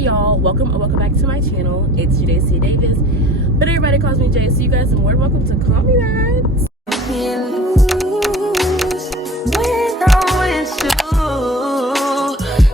y'all, welcome back to my channel. It's Jadacia Davis, but everybody calls me Jay, so you guys are more than welcome to call me that.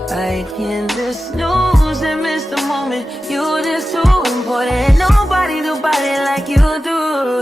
I can't just lose and miss the moment. You just too important. Nobody do body like you do.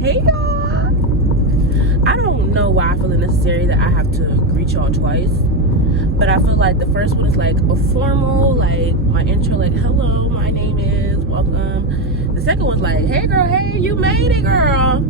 Hey y'all, I don't know why I feel it necessary that I have to greet y'all twice, but I feel like the first one is like a formal, like my intro, like hello, my name is, welcome. The second one's like, hey girl, hey, you made it, girl.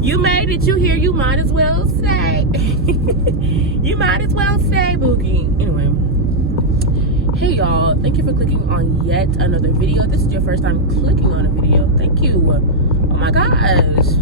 You made it, you here, you might as well stay. You might as well stay, Boogie. Anyway, hey y'all, thank you for clicking on yet another video. This is your first time clicking on a video. Thank you. Oh my gosh,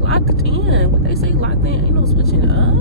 locked in. What they say, locked in, ain't no switching up.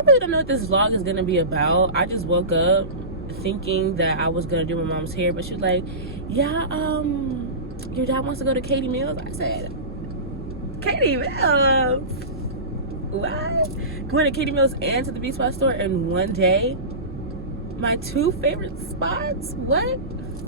I really don't know what this vlog is gonna be about. I just woke up thinking that I was gonna do my mom's hair, but she was like, yeah, your dad wants to go to Katie Mills. I said, Katie Mills? What? Going to Katie Mills and to the Beach Spot store in one day? My two favorite spots? What?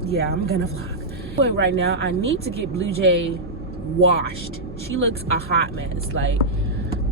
Yeah, I'm gonna vlog. But right now, I need to get Blue Jay washed. She looks a hot mess. Like,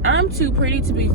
I'm too pretty to be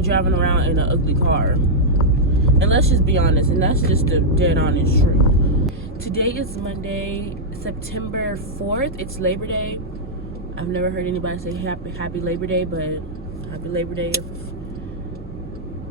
driving around in an ugly car. And let's just be honest, and that's just the dead honest truth. Today is Monday, September 4th. It's Labor Day. I've never heard anybody say happy Labor Day, but happy Labor Day if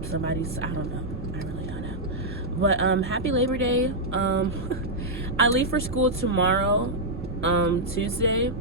somebody's, I don't know. I really don't know. But happy Labor Day. I leave for school tomorrow, Tuesday.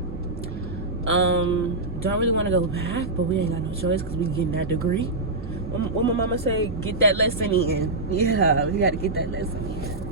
Don't really want to go back, but we ain't got no choice because we getting that degree. What my mama say, get that lesson in. Yeah, we gotta get that lesson in.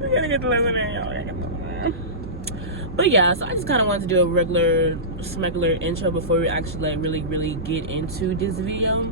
We gotta get the lesson in, y'all. But yeah, so I just kind of wanted to do a regular, smuggler intro before we actually like really get into this video.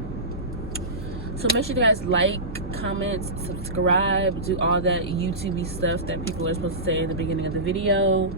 So make sure you guys like, comment, subscribe, do all that YouTube-y stuff that people are supposed to say in the beginning of the video.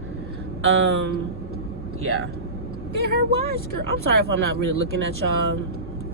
Yeah. Get her washed, girl. I'm sorry if I'm not really looking at y'all.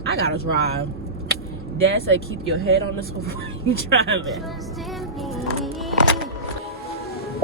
I gotta drive. Dad said keep your head on the swivel when you driving.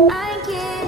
I get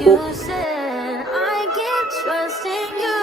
you said I get trust in you.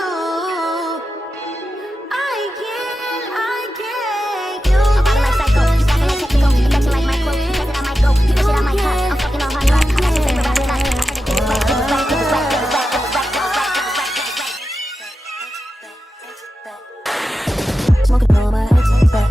I get you. I'm like psycho. You got me technical. You catch it like micro. You catch it, I might go. You catch it, I might cut. I'm fucking on hard rock. I should say my rap like I heard it get it wet. Smoking on my back.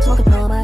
Smoking on my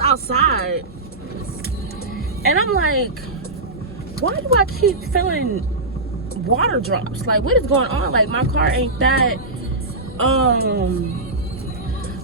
outside and I'm like, why do I keep feeling water drops? Like, what is going on? Like, my car ain't that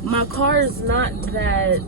my car is not that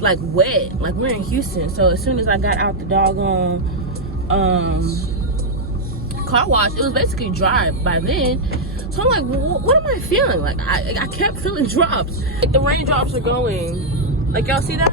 like wet. Like, we're in Houston, so as soon as I got out the doggone car wash, it was basically dry by then. So I'm like, what am I feeling? Like, I kept feeling drops. Like, the raindrops are going. Like, y'all see that?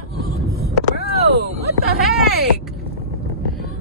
Bro, what the heck?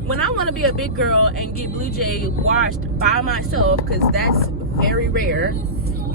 When I want to be a big girl and get Blue Jay washed by myself, because that's very rare.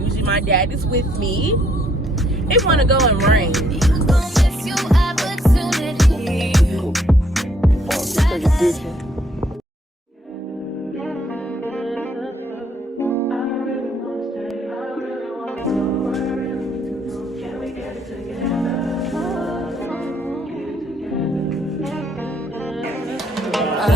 Usually my dad is with me. It want to go and rain.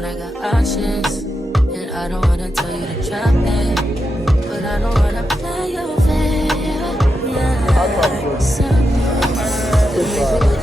I got options, and I don't wanna tell you to drop it, but I don't wanna play your fair. Yeah, something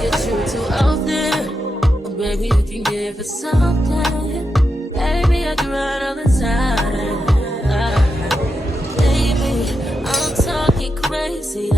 get you too often. Baby, you can give it something. Baby, I can run all the time. Baby, I'm talking crazy. I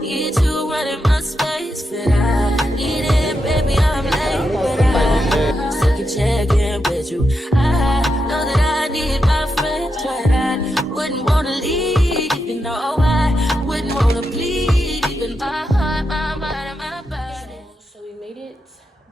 need you running my space, but I need it, baby. I'm late, but I still can check in with you. I know that I need my friends, but I wouldn't wanna leave, even though I wouldn't wanna bleed, even my heart, my mind, and my body. So we made it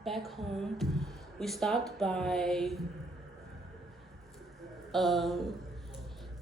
back home. We stopped by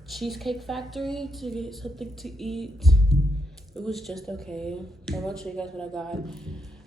Cheesecake Factory to get something to eat. It was just okay. I'm gonna show you guys what I got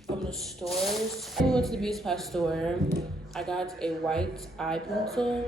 from the stores. I went to the Beauty Supply store. I got a white eye pencil,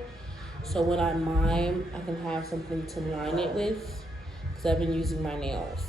so when I mime, I can have something to line it with, because I've been using my nails.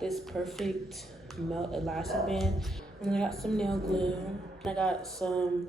This perfect melt elastic band, and I got some nail glue. I got some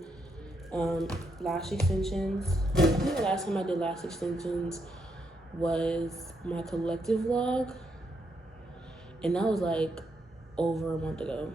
lash extensions. I think the last time I did lash extensions was my collective vlog, and that was like over a month ago.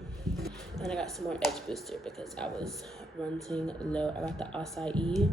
And I got some more edge booster because I was running low. I got the acai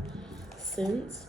scent.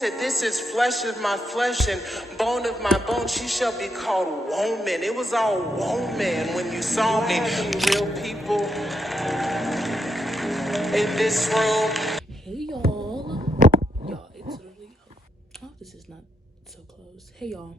This is flesh of my flesh and bone of my bone. She shall be called woman. It was all woman when you saw me. Real people in this room. Hey y'all. Y'all, it's literally, oh, this is not so close. Hey y'all,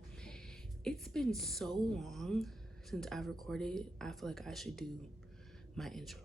it's been so long since I've recorded. I feel like I should do my intro,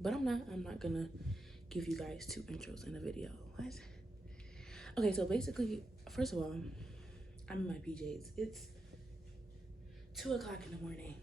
but I'm not gonna give you guys 2 intros in a video. What? Okay, so basically, first of all, I'm in my PJs. It's 2 o'clock in the morning.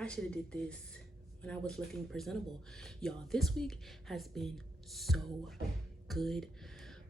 I should have did this when I was looking presentable. Y'all, this week has been so good,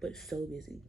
but so busy.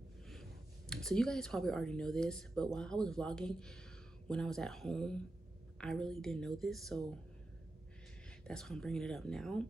So you guys probably already know this, but while I was vlogging, when I was at home, I really didn't know this, so that's why I'm bringing it up now.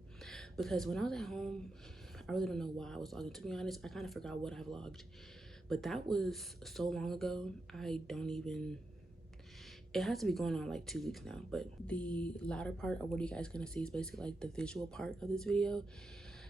Because when I was at home, I really don't know why I was vlogging. To be honest, I kind of forgot what I vlogged, but that was so long ago. I don't even, it has to be going on like 2 weeks now. But the latter part of what you guys gonna see is basically like the visual part of this video,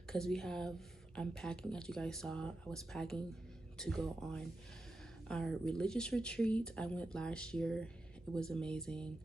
because I'm packing. As you guys saw, I was packing to go on our religious retreat. I went last year. It was amazing.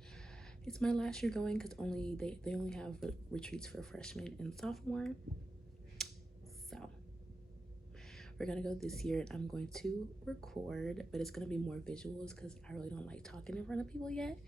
It's my last year going because they only have retreats for freshmen and sophomore. So we're gonna go this year. I'm going to record, but it's gonna be more visuals because I really don't like talking in front of people yet.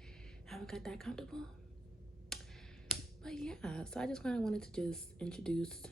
I haven't got that comfortable. But yeah, so I just kind of wanted to just introduce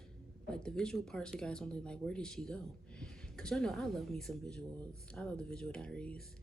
like the visual parts. You guys want to like, where did she go? Because y'all know I love me some visuals. I love the visual diaries.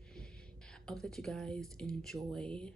I hope that you guys enjoy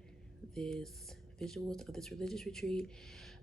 this visuals of this religious retreat.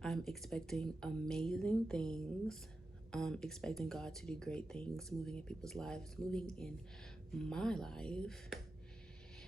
I'm expecting amazing things. Expecting God to do great things, moving in people's lives, moving in my life.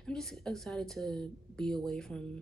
I'm just excited to be away from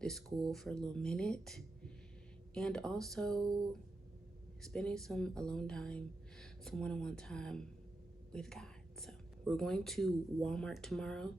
this school for a little minute, and also spending some alone time, some one-on-one time with God. So we're going to Walmart tomorrow.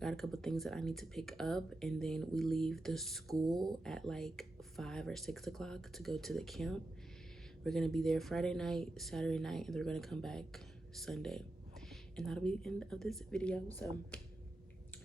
Got a couple things that I need to pick up, and then we leave the school at like 5 or 6 o'clock to go to the camp. We're gonna be there Friday night, Saturday night, and they're gonna come back Sunday. And that'll be the end of this video. So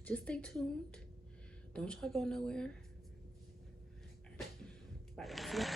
just stay tuned. Don't y'all go nowhere. Bye guys.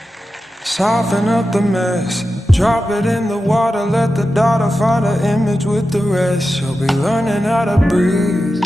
Soften up the mess, drop it in the water, let the daughter find her image with the rest. She'll be learning how to breathe,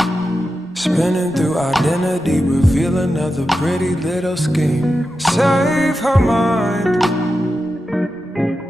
spinning through identity, reveal another pretty little scheme. Save her mind,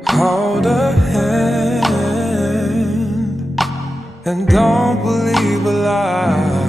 hold her hand, and don't believe a lie.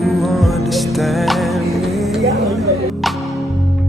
You understand me.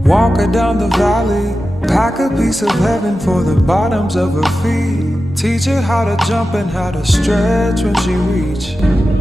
Walk her down the valley, pack a piece of heaven for the bottoms of her feet. Teach her how to jump and how to stretch when she reach,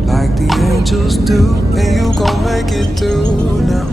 like the angels do, and you gon' make it through now.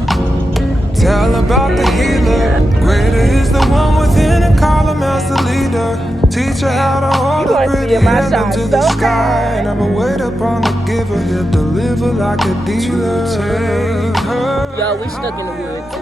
Tell about the healer, greater is the one within, and call him as the leader. Teach her how to hold a pretty hand into the sky. Never wait upon the giver, he'll deliver like a dealer. Take her. Yo, we stuck in the woods.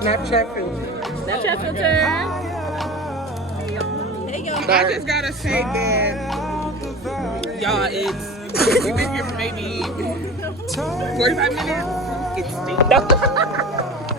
Snapchat filter. Snapchat filter. Hey y'all. I just gotta say that, y'all, we've been here for maybe 45 minutes. It's stinks.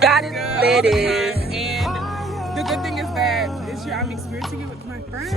God is It is. And the good thing is that this year I'm experiencing it with my friends.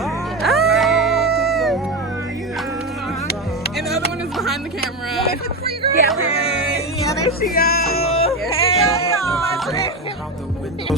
And the other one is behind the camera. Yeah, there she goes. Hey, y'all.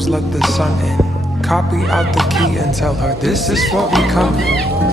Let the sun in, copy out the key and tell her this is what we come for.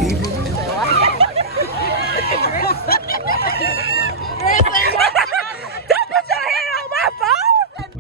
Even Don't put your hand on my phone!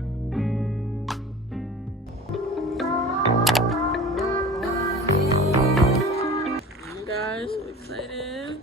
You guys, so excited.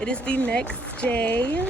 It is the next day.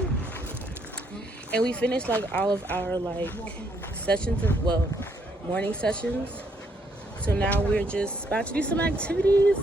And we finished like all of our like sessions of, well, morning sessions. So now we're just about to do some activities.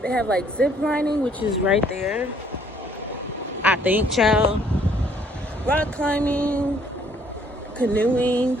They have like zip lining, which is right there. I think, child. Rock climbing, canoeing,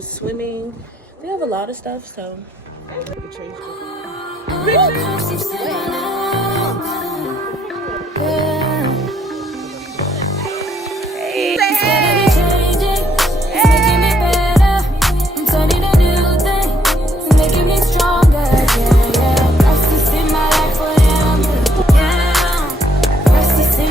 swimming. They have a lot of stuff, so.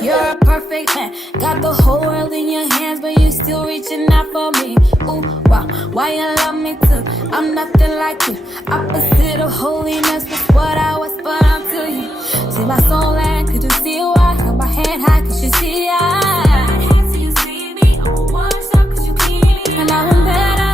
You're a perfect man. Got the whole world in your hands, but you still reaching out for me. Ooh, wow, why you love me too? I'm nothing like you. Opposite of holiness was what I was, but I'm to you. See my soul and could you see why? Hold my hand high, could you see the eye? You see me, I'm one shot, cause you keep me. And now I'm better,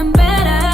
I'm better.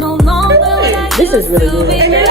No longer like This is really good.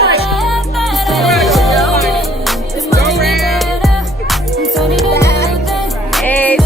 Hey,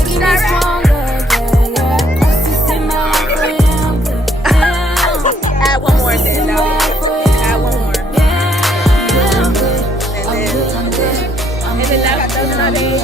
add one more then. Add one more. And then that's my baby.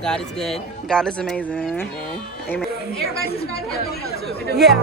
God is good. God is amazing. Amen. Amen. Everybody subscribe to the video. Yeah.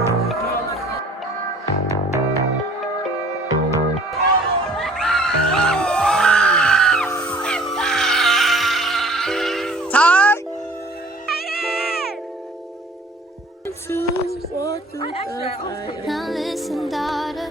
Now listen, daughter.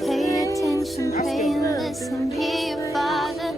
Pay attention, pray and listen. Be your father.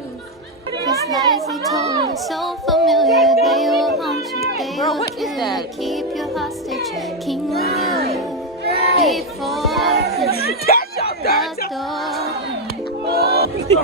These lies they told are so familiar. They will haunt you. They will kill you. Keep you hostage. King will you before him.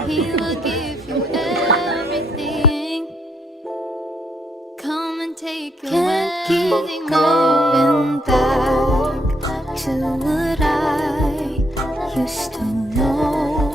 He will give you everything. Come and take your everything going back to what I used to know.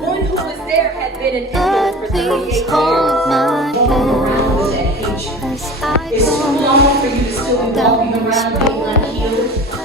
But please hold my hand as I go down this road.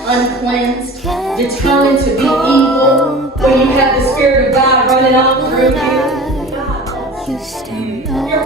Uncleansed, determined to be evil, where you have the Spirit of God running all through you. Used to know.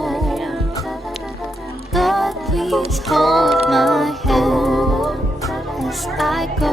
Lord, please hold my hand as I go